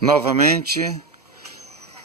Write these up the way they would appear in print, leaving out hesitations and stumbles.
Novamente,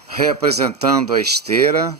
reapresentando a esteira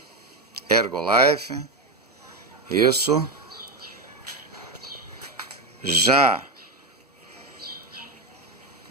Ergolife. Isso. Já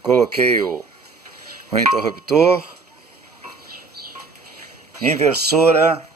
coloquei o interruptor, inversora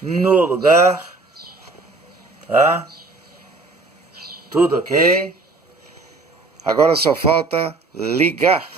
no lugar, tá? Tudo ok. Agora só falta ligar.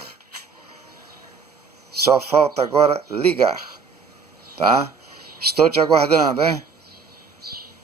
Só falta agora ligar, tá? Estou te aguardando, hein?